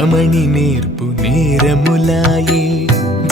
రమణి నేర్పు నేరములాయే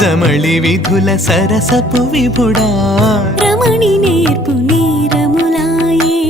జమళి విధుల సరసపు విభుడా రమణి నేర్పు నేరములాయే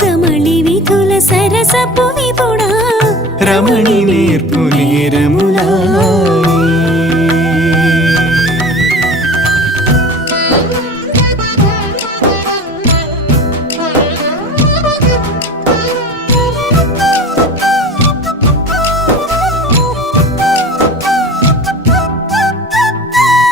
జమళి విధుల సరసపు విభుడా రమణి నేర్పు నేరములాయే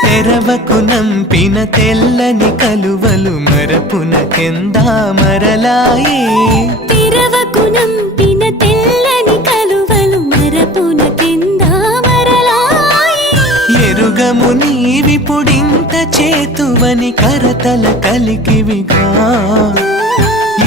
తెరవకు నంపిన తెల్లని కలువలు మరపున కెందా మరలాయే తెరవకు నంపిన తెల్లని కలువలు మరపున కెందా మరలాయే ఎరుగము నీవిపుడింత చేతువని కరతల కలికివిగా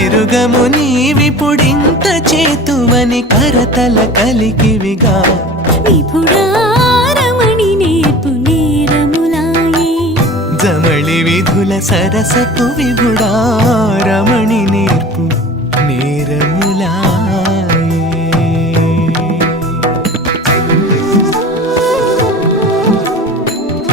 ఎరుగము నీవిపుడింత చేతువని కరతల కలికివిగా విభుడా రమణి నేర్పు నేరములాయే జమళి విధుల సరసపు విభుడా రమణి నేర్పు నేరములాయే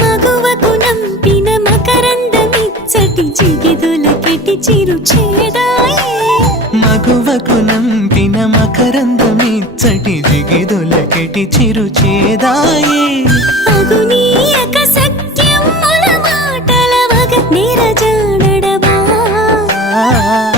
మగువకు నంపిన మకరందమిచ్చటి జిగిదులకెటి చిరు చేదాయే మగువకు నంపిన మకరందమిచ్చటి జిగిదులకెటి చిరు చేదాయే అగునీయక సత్యముల మాటల వగ నిరజాడడవా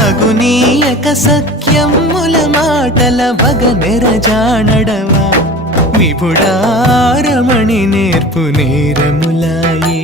అగునీయక సఖ్యముల మాటల వగ నెరజానడవా విభుడా రమణి నేర్పు నేరములాయే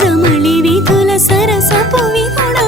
జమళి విధుల సరసపు విభుడా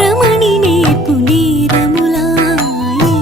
రమణి నేర్పు నేరములాయే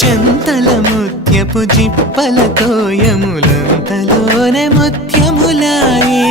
చెంతల ముత్యపు జిప్పలతో యములంతలోనే ముత్యములాయే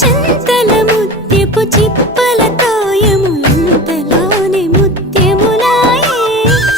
చింతల ముత్యపు చిప్పలతో యములంతలోని ముత్యములాయే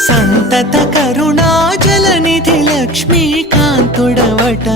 సంతత కరుణాజలనిధి లక్ష్మీకాంతుడవట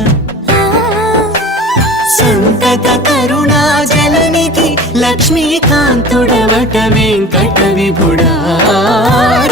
సంతత కరుణాజలనిధి లక్ష్మీకాంతుడవట వెంకట విభుడా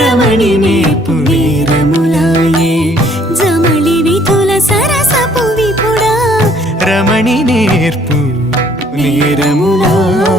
రమణి నేర్పు నేరములాయే జమళి విధుల సరసపు విభుడా రమణి నేర్పు నేరములాయే